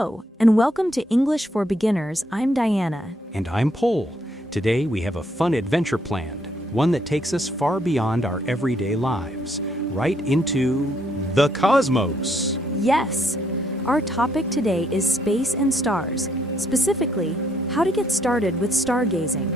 Hello, and welcome to English for Beginners. I'm Diana. And I'm Poul. Today we have a fun adventure planned, one that takes us far beyond our everyday lives, right into the cosmos. Yes, our topic today is space and stars, specifically, how to get started with stargazing.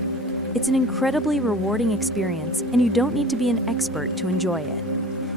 It's an incredibly rewarding experience, and you don't need to be an expert to enjoy it.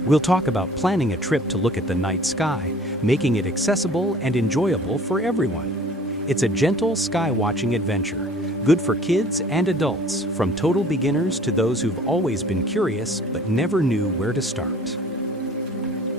We'll talk about planning a trip to look at the night sky, making it accessible and enjoyable for everyone. It's a gentle sky-watching adventure, good for kids and adults, from total beginners to those who've always been curious but never knew where to start.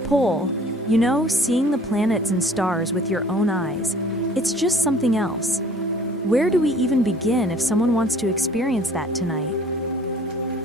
Poul, seeing the planets and stars with your own eyes, it's just something else. Where do we even begin if someone wants to experience that tonight?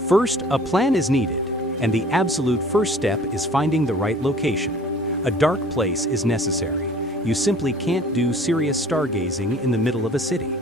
First, a plan is needed, and the absolute first step is finding the right location. A dark place is necessary. You simply can't do serious stargazing in the middle of a city.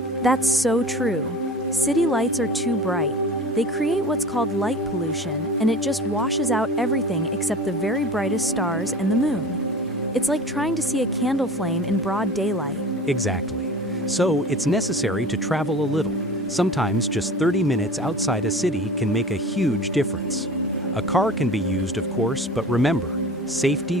That's so true. City lights are too bright. They create what's called light pollution, and it just washes out everything except the very brightest stars and the moon. It's like trying to see a candle flame in broad daylight. Exactly. So it's necessary to travel a little. Sometimes just 30 minutes outside a city can make a huge difference. A car can be used, of course, but remember, safety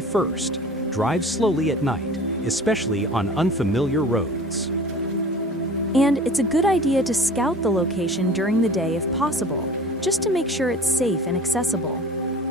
first. Drive slowly at night, especially on unfamiliar roads. And it's a good idea to scout the location during the day if possible, just to make sure it's safe and accessible.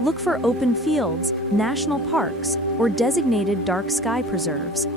Look for open fields, national parks, or designated dark sky preserves.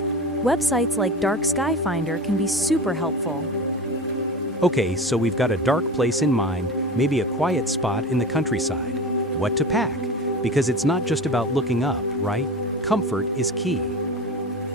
Websites like Dark Sky Finder can be super helpful. Okay, so we've got a dark place in mind, maybe a quiet spot in the countryside. What to pack? Because it's not just about looking up, right? Comfort is key.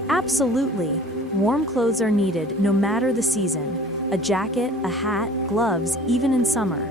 Absolutely. Warm clothes are needed no matter the season. A jacket, a hat, gloves, even in summer.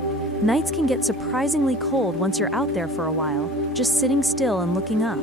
Nights can get surprisingly cold once you're out there for a while, just sitting still and looking up.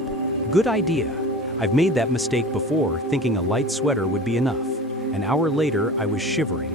Good idea. I've made that mistake before, thinking a light sweater would be enough. An hour later, I was shivering.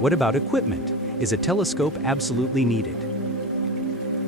What about equipment? Is a telescope absolutely needed?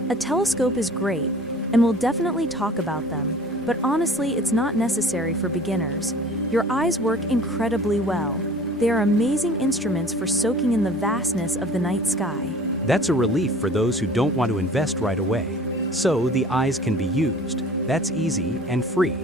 A telescope is great, and we'll definitely talk about them, but honestly, it's not necessary for beginners. Your eyes work incredibly well. They are amazing instruments for soaking in the vastness of the night sky. That's a relief for those who don't want to invest right away. So the eyes can be used. That's easy and free.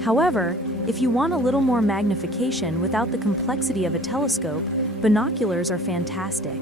However, if you want a little more magnification without the complexity of a telescope, binoculars are fantastic.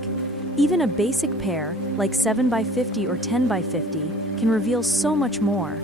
Even a basic pair, like 7x50 or 10x50, can reveal so much more.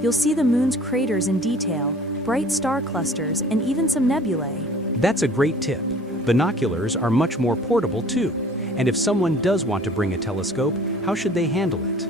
You'll see the moon's craters in detail, bright star clusters, and even some nebulae. That's a great tip. Binoculars are much more portable too. And if someone does want to bring a telescope, how should they handle it?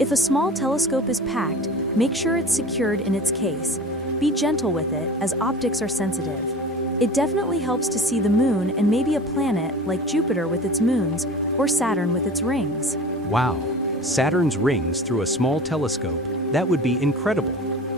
If a small telescope is packed, make sure it's secured in its case. Be gentle with it, as optics are sensitive. It definitely helps to see the moon and maybe a planet like Jupiter with its moons or Saturn with its rings. Wow, Saturn's rings through a small telescope. That would be incredible.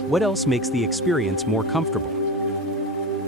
What else makes the experience more comfortable?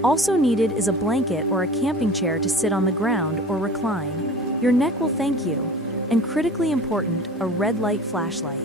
Also needed is a blanket or a camping chair to sit on the ground or recline. Your neck will thank you. And critically important, a red light flashlight.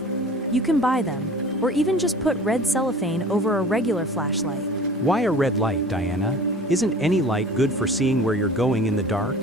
You can buy them, or even just put red cellophane over a regular flashlight. Why a red light, Diana? Isn't any light good for seeing where you're going in the dark?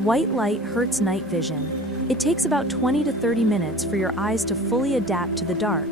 White light hurts night vision. It takes about 20 to 30 minutes for your eyes to fully adapt to the dark,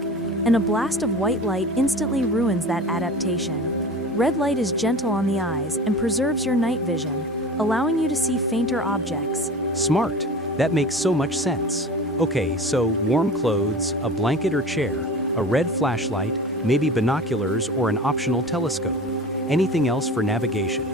and a blast of white light instantly ruins that adaptation. Red light is gentle on the eyes and preserves your night vision, allowing you to see fainter objects. Smart. That makes so much sense. Okay, so warm clothes, a blanket or chair, a red flashlight, maybe binoculars or an optional telescope. Anything else for navigation?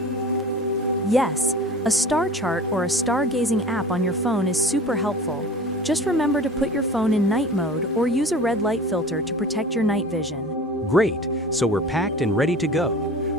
Yes, a star chart or a stargazing app on your phone is super helpful. Just remember to put your phone in night mode or use a red light filter to protect your night vision. Great, so we're packed and ready to go.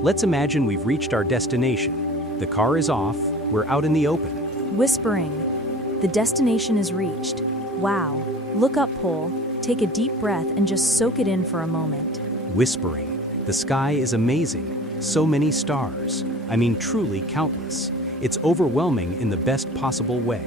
Let's imagine we've reached our destination. The car is off, we're out in the open. Whispering. The destination is reached. Wow. Look up, Poul. Take a deep breath and just soak it in for a moment. Whispering. The sky is amazing. So many stars. I mean, truly countless. It's overwhelming in the best possible way.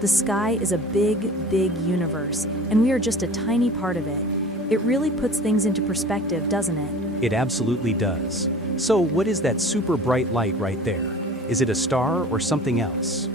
The sky is a big, big universe, and we are just a tiny part of it. It really puts things into perspective, doesn't it? It absolutely does. So what is that super bright light right there? Is it a star or something else?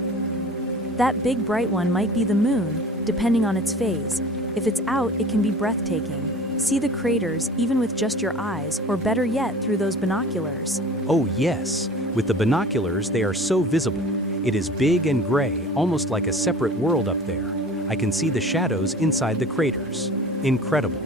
That big bright one might be the moon, depending on its phase. If it's out, it can be breathtaking. See the craters even with just your eyes, or better yet, through those binoculars. Oh yes, with the binoculars they are so visible. It is big and gray, almost like a separate world up there. I can see the shadows inside the craters. Incredible.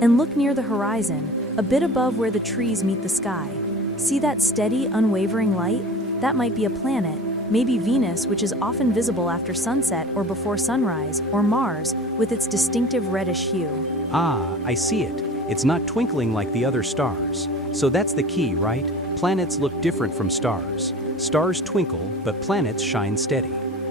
And look near the horizon, a bit above where the trees meet the sky. See that steady, unwavering light? That might be a planet, maybe Venus, which is often visible after sunset or before sunrise, or Mars, with its distinctive reddish hue. Ah, I see it. It's not twinkling like the other stars. So that's the key, right? Planets look different from stars. Stars twinkle, but planets shine steady.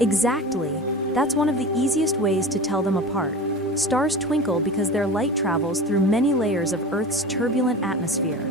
Exactly. That's one of the easiest ways to tell them apart. Stars twinkle because their light travels through many layers of Earth's turbulent atmosphere.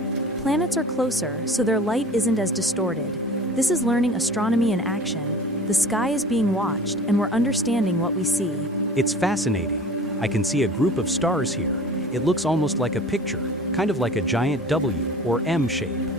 Planets are closer, so their light isn't as distorted. This is learning astronomy in action. The sky is being watched, and we're understanding what we see. It's fascinating. I can see a group of stars here. It looks almost like a picture, kind of like a giant W or M shape.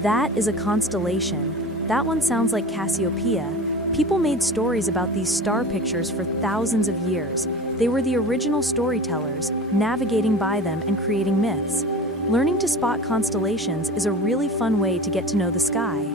That is a constellation. That one sounds like Cassiopeia. People made stories about these star pictures for thousands of years. They were the original storytellers, navigating by them and creating myths. Learning to spot constellations is a really fun way to get to know the sky.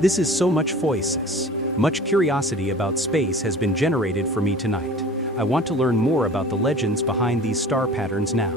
This is so much phoesis. Much curiosity about space has been generated for me tonight. I want to learn more about the legends behind these star patterns now.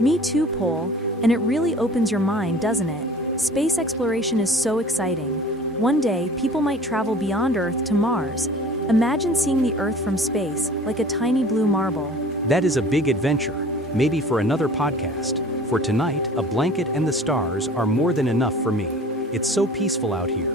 Me too, Poul, and it really opens your mind, doesn't it? Space exploration is so exciting. One day, people might travel beyond Earth to Mars. Imagine seeing the Earth from space, like a tiny blue marble. That is a big adventure, maybe for another podcast. For tonight, a blanket and the stars are more than enough for me. It's so peaceful out here.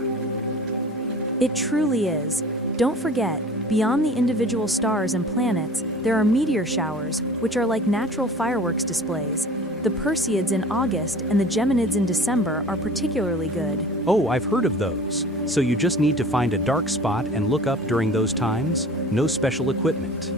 It truly is. Don't forget, beyond the individual stars and planets, there are meteor showers, which are like natural fireworks displays. The Perseids in August and the Geminids in December are particularly good. Oh, I've heard of those. So you just need to find a dark spot and look up during those times? No special equipment.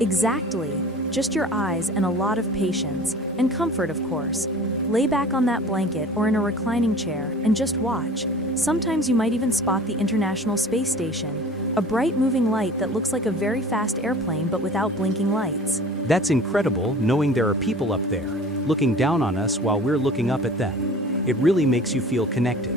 Exactly. Just your eyes and a lot of patience. And comfort, of course. Lay back on that blanket or in a reclining chair and just watch. Sometimes you might even spot the International Space Station, a bright moving light that looks like a very fast airplane but without blinking lights. That's incredible, knowing there are people up there, looking down on us while we're looking up at them. It really makes you feel connected.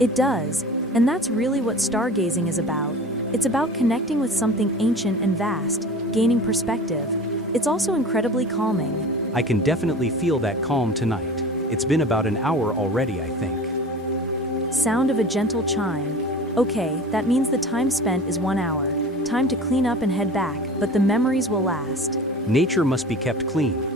It does, and that's really what stargazing is about. It's about connecting with something ancient and vast, gaining perspective. It's also incredibly calming. I can definitely feel that calm tonight. It's been about an hour already, I think. Sound of a gentle chime. Okay, that means the time spent is 1 hour. Time to clean up and head back, but the memories will last. Nature must be kept clean.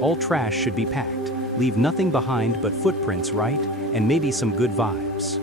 All trash should be packed. Leave nothing behind but footprints, right? And maybe some good vibes.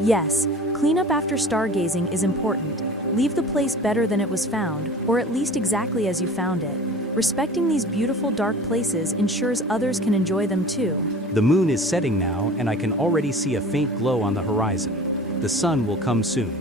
Yes, cleanup after stargazing is important. Leave the place better than it was found, or at least exactly as you found it. Respecting these beautiful dark places ensures others can enjoy them too. The moon is setting now, and I can already see a faint glow on the horizon. The sun will come soon.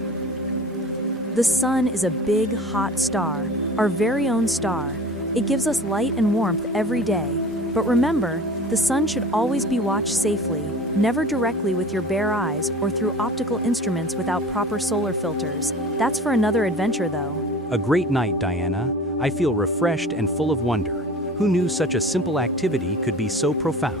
The sun is a big, hot star, our very own star. It gives us light and warmth every day. But remember, the sun should always be watched safely, never directly with your bare eyes or through optical instruments without proper solar filters. That's for another adventure, though. A great night, Diana. I feel refreshed and full of wonder. Who knew such a simple activity could be so profound?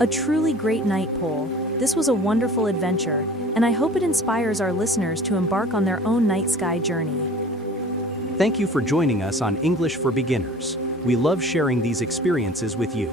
A truly great night, Poul. This was a wonderful adventure, and I hope it inspires our listeners to embark on their own night sky journey. Thank you for joining us on English for Beginners. We love sharing these experiences with you.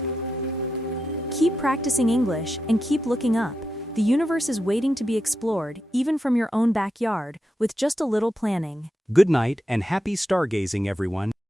Keep practicing English and keep looking up. The universe is waiting to be explored, even from your own backyard, with just a little planning. Good night and happy stargazing, everyone.